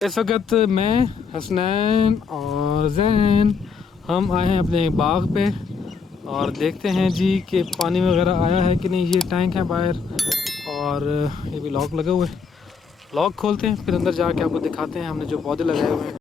इस वक्त मैं हसनैन और जैन हम आए हैं अपने बाग पे और देखते हैं जी कि पानी वगैरह आया है कि नहीं। ये टैंक है बाहर और ये भी लॉक लगे हुए। लॉक खोलते हैं फिर अंदर जाके आपको दिखाते हैं हमने जो पौधे लगाए हुए हैं।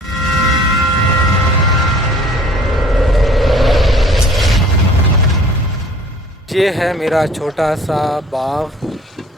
ये है मेरा छोटा सा बाग,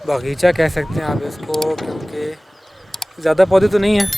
बागीचा कह सकते हैं आप इसको, क्योंकि ज़्यादा पौधे तो नहीं हैं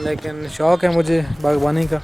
लेकिन शौक़ है मुझे बागबानी का,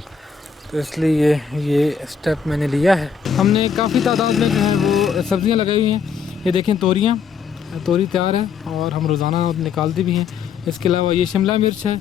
तो इसलिए ये स्टेप मैंने लिया है। हमने काफ़ी तादाद में जो है वो सब्ज़ियाँ लगाई हुई हैं। ये देखें तोरी तैयार है और हम रोज़ाना निकालते भी हैं। इसके अलावा ये शिमला मिर्च है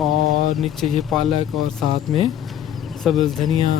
और नीचे ये पालक और साथ में सब्ज़ धनिया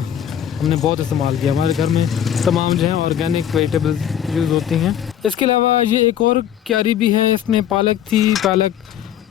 हमने बहुत इस्तेमाल किया। हमारे घर में तमाम जो है ऑर्गेनिक वेजिटेबल्स यूज़ होती हैं। इसके अलावा ये एक और क्यारी भी है, इसमें पालक थी।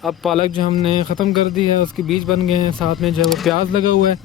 अब पालक जो हमने ख़त्म कर दी है, उसके बीज बन गए हैं। साथ में जो है वो प्याज लगा हुआ है।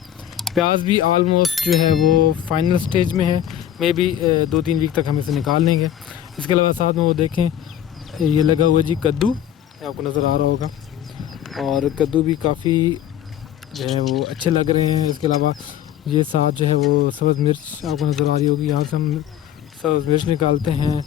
प्याज भी आलमोस्ट जो है वो फाइनल स्टेज में है। मे बी 2-3 वीक तक हम इसे निकाल लेंगे। इसके अलावा साथ में वो देखें ये लगा हुआ है जी कद्दू, आपको नज़र आ रहा होगा, और कद्दू भी काफ़ी जो है वो अच्छे लग रहे हैं। इसके अलावा ये साथ जो है वो सब्ज़ मिर्च आपको नज़र आ रही होगी, यहाँ से हम सब्ज़ मिर्च निकालते हैं।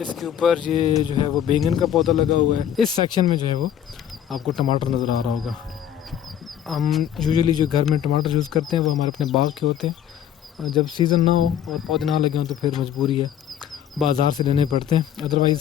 इसके ऊपर ये जो है वो बैंगन का पौधा लगा हुआ है। इस सेक्शन में जो है वो आपको टमाटर नज़र आ रहा होगा। हम यूजुअली जो घर में टमाटर यूज़ करते हैं वो हमारे अपने बाग के होते हैं। जब सीज़न ना हो और पौधे ना लगे हों तो फिर मजबूरी है, बाज़ार से लेने पड़ते हैं। अदरवाइज़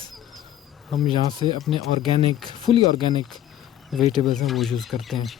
हम यहाँ से अपने फुली ऑर्गेनिक वेजिटेबल्स हैं वो यूज़ करते हैं।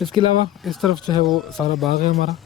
इसके अलावा इस तरफ जो है वो सारा बाग है हमारा।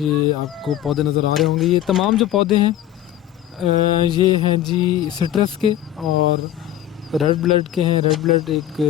ये आपको पौधे नज़र आ रहे होंगे। ये तमाम जो पौधे हैं ये हैं जी सिट्रस के और रेड ब्लड के हैं। रेड ब्लड एक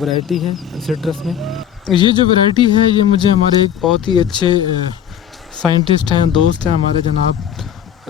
वैरायटी है सिट्रस में। ये जो वैरायटी है ये मुझे हमारे एक बहुत ही अच्छे साइंटिस्ट हैं, दोस्त हैं हमारे, जनाब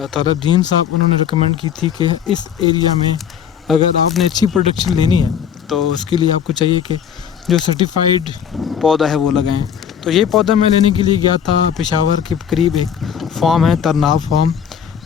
तारबदीन साहब, उन्होंने रिकमेंड की थी कि इस एरिया में अगर आपने अच्छी प्रोडक्शन लेनी है तो उसके लिए आपको चाहिए कि जो सर्टिफाइड पौधा है वो लगाएं। तो ये पौधा मैं लेने के लिए गया था पेशावर के करीब, एक फार्म है तरनाब फार्म।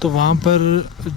तो वहाँ पर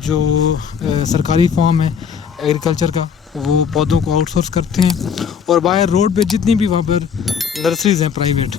जो सरकारी फार्म है एग्रीकल्चर का, वो पौधों को आउटसोर्स करते हैं और बाहर रोड पे जितनी भी वहाँ पर नर्सरीज़ हैं प्राइवेट,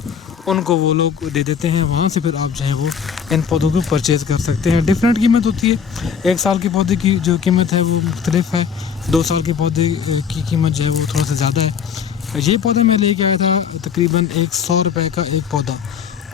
उनको वो लोग दे देते हैं। वहाँ से फिर आप जो है वो इन पौधों को परचेज़ कर सकते हैं। डिफरेंट कीमत होती है। 1 साल के पौधे की जो कीमत है वो मुख्तलिफ है, 2 साल के पौधे की कीमत जो है वो थोड़ा सा ज़्यादा है। ये पौधा मैं लेके आया था तकरीबन 100 रुपये का एक पौधा,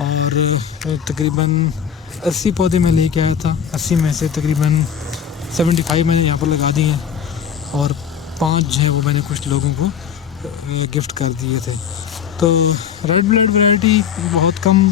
और तकरीबन 80 पौधे मैं लेके आया था। 80 में से तकरीबन 75 मैंने यहाँ पर लगा दिए हैं और 5 जो है वो मैंने कुछ लोगों को गिफ्ट कर दिए थे। तो रेड ब्लड वैरायटी बहुत कम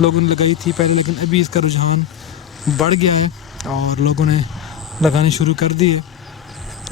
लोगों ने लगाई थी पहले, लेकिन अभी इसका रुझान बढ़ गया है और लोगों ने लगाने शुरू कर दिए।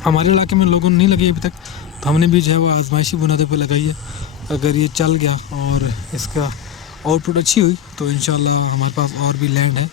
हमारे इलाके में लोगों ने नहीं लगी अभी तक, तो हमने भी जो है वो आजमाइशी बुनियादों पर लगाई है। अगर ये चल गया और इसका आउटपुट अच्छी हुई तो इंशाल्लाह हमारे पास और भी लैंड है,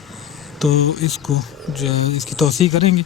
तो इसको जो है इसकी तौसीह करेंगे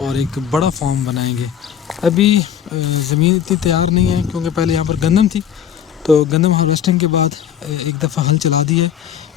और एक बड़ा फार्म बनाएंगे। अभी ज़मीन इतनी तैयार नहीं है क्योंकि पहले यहाँ पर गंदम थी, तो गंदम हार्वेस्टिंग के बाद एक दफ़ा हल चला दी है,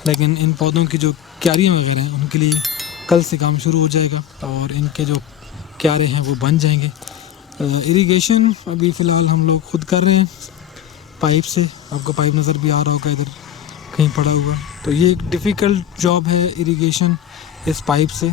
लेकिन इन पौधों की जो क्यारियाँ वगैरह हैं उनके लिए कल से काम शुरू हो जाएगा और इनके जो क्यारे हैं वो बन जाएंगे। इरिगेशन अभी फ़िलहाल हम लोग खुद कर रहे हैं पाइप से। आपको पाइप नज़र भी आ रहा होगा इधर कहीं पड़ा हुआ। तो ये एक डिफ़िकल्ट जॉब है इरिगेशन इस पाइप से।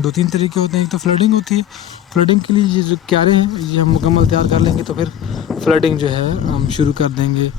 2-3 तरीके होते हैं। एक तो फ्लडिंग होती है, फ्लडिंग के लिए ये जो क्यारे हैं ये हम मुकम्मल तैयार कर लेंगे तो फिर फ्लडिंग जो है हम शुरू कर देंगे।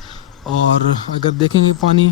और अगर देखेंगे पानी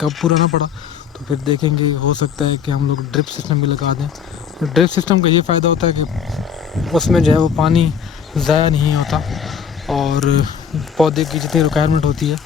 कब पूरा ना पड़ा तो फिर देखेंगे, हो सकता है कि हम लोग ड्रिप सिस्टम भी लगा दें। तो ड्रिप सिस्टम का ये फ़ायदा होता है कि उसमें जो है वो पानी ज़ाया नहीं होता और पौधे की जितनी रिक्वायरमेंट होती है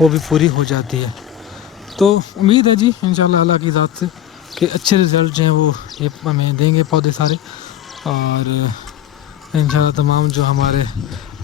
वो भी पूरी हो जाती है। तो उम्मीद है जी इंशाल्लाह अल्लाह की ज़ात से कि अच्छे रिज़ल्ट जो हैं वो ये हमें देंगे पौधे सारे, और इंशाल्लाह तमाम जो हमारे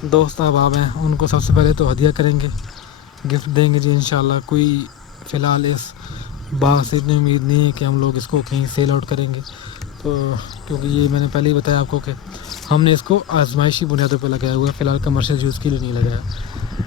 दोस्त अहबाब हैं उनको सबसे पहले तो हदिया करेंगे, गिफ्ट देंगे जी इंशाल्लाह। कोई फ़िलहाल इस बाग से इतनी उम्मीद नहीं है कि हम लोग इसको कहीं सेल आउट करेंगे, तो क्योंकि ये मैंने पहले ही बताया आपको कि हमने इसको आजमाइशी बुनियादों पर लगाया हुआ है, फ़िलहाल कमर्शियल यूज़ के लिए नहीं लगाया।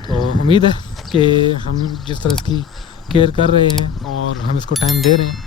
तो उम्मीद है कि हम जिस तरह की केयर कर रहे हैं और हम इसको टाइम दे रहे हैं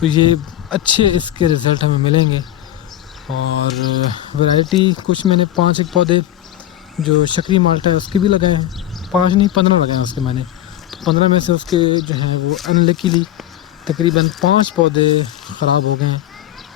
तो ये अच्छे इसके रिज़ल्ट हमें मिलेंगे। और वैरायटी कुछ मैंने 5 एक पौधे जो शकरी माल्टा है उसके भी लगाए हैं, 5 नहीं 15 लगाए उसके मैंने। तो 15 में से उसके जो हैं वो अनलकीली तकरीबन 5 पौधे ख़राब हो गए हैं,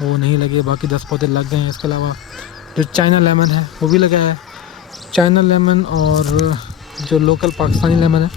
वो नहीं लगे, बाकी 10 पौधे लग गए हैं। इसके अलावा जो चाइना लेमन है वो भी लगाया है। चाइना लेमन और जो लोकल पाकिस्तानी लेमन है,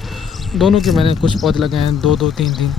दोनों के मैंने कुछ पौधे लगाए हैं, 2-2 3-3,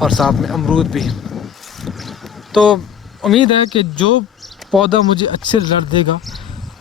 और साथ में अमरूद भी। तो उम्मीद है कि जो पौधा मुझे अच्छे रिजल्ट देगा,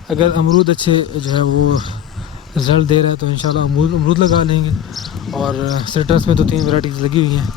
अगर अमरूद अच्छे जो है वो रिज़ल्ट दे रहा है तो इंशाल्लाह अमरूद लगा लेंगे। और सिट्रस में तो 3 वैराइटीज़ लगी हुई हैं,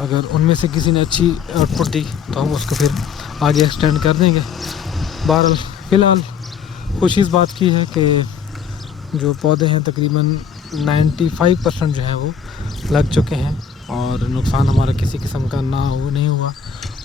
अगर उनमें से किसी ने अच्छी आउटपुट दी तो हम उसको फिर आगे एक्सटेंड कर देंगे। बहरहाल फ़िलहाल खुशी इस बात की है कि जो पौधे हैं तकरीबन 95% जो है वो लग चुके हैं, और नुकसान हमारा किसी किस्म का नहीं हुआ,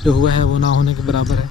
जो हुआ है वो ना होने के बराबर है।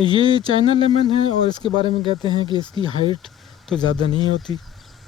ये चाइना लेमन है और इसके बारे में कहते हैं कि इसकी हाइट तो ज़्यादा नहीं होती,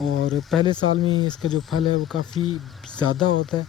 और पहले साल में इसका जो फल है वो काफ़ी ज़्यादा होता है।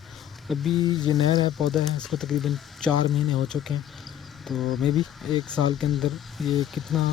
अभी ये नया पौधा है, इसको तकरीबन 4 महीने हो चुके हैं, तो मे भी 1 साल के अंदर ये कितना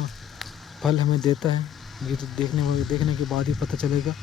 फल हमें देता है ये तो देखने के बाद ही पता चलेगा।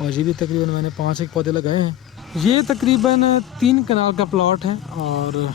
और ये भी तकरीबन मैंने 5-1 पौधे लगाए हैं। ये तकरीबन 3 कनाल का प्लॉट है, और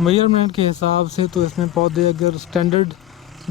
मेजरमेंट के हिसाब से तो इसमें पौधे, अगर स्टैंडर्ड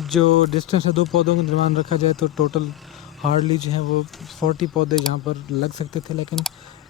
जो डिस्टेंस है 2 पौधों का निर्माण रखा जाए तो टोटल हार्डली जो है वो 40 पौधे यहाँ पर लग सकते थे। लेकिन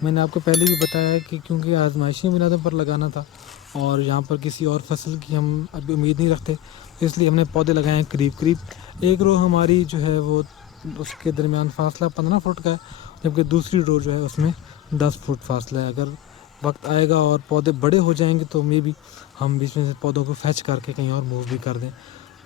मैंने आपको पहले भी बताया है कि क्योंकि आजमाइशी बुनियादों पर लगाना था और यहाँ पर किसी और फसल की हम अभी उम्मीद नहीं रखते, इसलिए हमने पौधे लगाए हैं करीब एक रो हमारी जो है वो उसके दरमियान फासला 15 फुट का है, जबकि दूसरी रो जो है उसमें 10 फुट फासला है। अगर वक्त आएगा और पौधे बड़े हो जाएंगे तो मे भी हम बीच में से पौधों को फैच करके कहीं और मूव भी कर दें।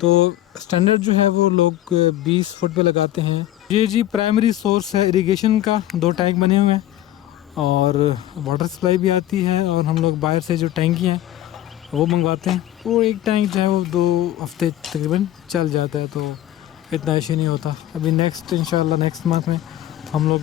तो स्टैंडर्ड जो है वो लोग 20 फुट पे लगाते हैं। ये जी प्राइमरी सोर्स है इरिगेशन का, 2 टैंक बने हुए हैं और वाटर सप्लाई भी आती है, और हम लोग बाहर से जो टैंकी हैं वो मंगवाते हैं। वो एक टैंक जो है वो 2 हफ्ते तकरीबन चल जाता है, तो इतना इशू नहीं होता। अभी इंशाल्लाह नेक्स्ट मंथ में हम लोग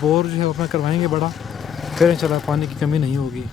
बोर जो है अपना करवाएंगे बड़ा, फिर इंशाल्लाह पानी की कमी नहीं होगी।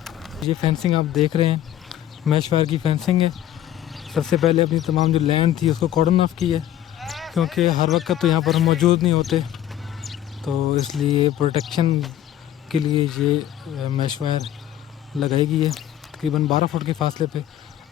ये फेंसिंग आप देख रहे हैं मैश वायर की फेंसिंग है। सबसे पहले अपनी तमाम जो लैंड थी उसको कॉर्डन ऑफ की है, क्योंकि हर वक्त तो यहाँ पर हम मौजूद नहीं होते, तो इसलिए प्रोटेक्शन के लिए ये मैश वायर लगाई गई है। तकरीबन 12 फुट के फासले पे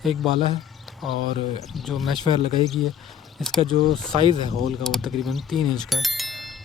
एक बाला है, और जो मैश वायर लगाई गई है इसका जो साइज़ है होल का वो तकरीबन 3 इंच का है।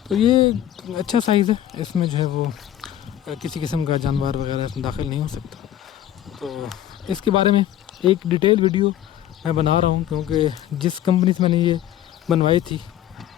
तो ये अच्छा साइज़ है, इसमें जो है वो किसी किस्म का जानवर वगैरह इसमें दाखिल नहीं हो सकता। तो इसके बारे में एक डिटेल वीडियो मैं बना रहा हूँ, क्योंकि जिस कंपनी से मैंने ये बनवाई थी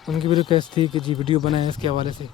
उनकी भी रिक्वेस्ट थी कि जी वीडियो बनाएं इसके हवाले से,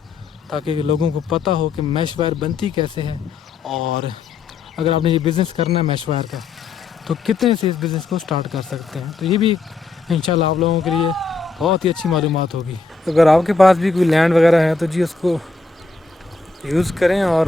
ताकि लोगों को पता हो कि मैश वायर बनती कैसे है, और अगर आपने ये बिज़नेस करना है मैश वायर का तो कितने से इस बिज़नेस को स्टार्ट कर सकते हैं। तो ये भी इंशाल्लाह आप लोगों के लिए बहुत ही अच्छी मालूमात होगी। अगर आपके पास भी कोई लैंड वगैरह है तो जी उसको यूज़ करें, और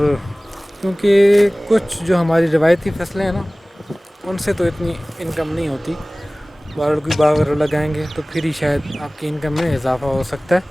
क्योंकि कुछ जो हमारी रिवायती फसलें हैं ना उनसे तो इतनी इनकम नहीं होती, बाहर कोई बाग वगैरह लगाएंगे तो फिर ही शायद आपकी इनकम में इजाफा हो सकता है।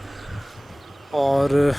और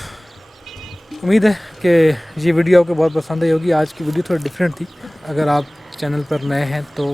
उम्मीद है कि ये वीडियो आपको बहुत पसंद आई होगी। आज की वीडियो थोड़ी डिफरेंट थी। अगर आप चैनल पर नए हैं तो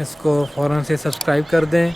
इसको फ़ौरन से सब्सक्राइब कर दें,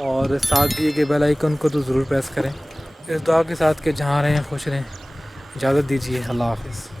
और साथ दिए गए बेल आइकन को तो ज़रूर प्रेस करें। इस दुआ के साथ कि जहाँ रहें खुश रहें। इजाज़त दीजिए, अल्लाह हाफ़िज़।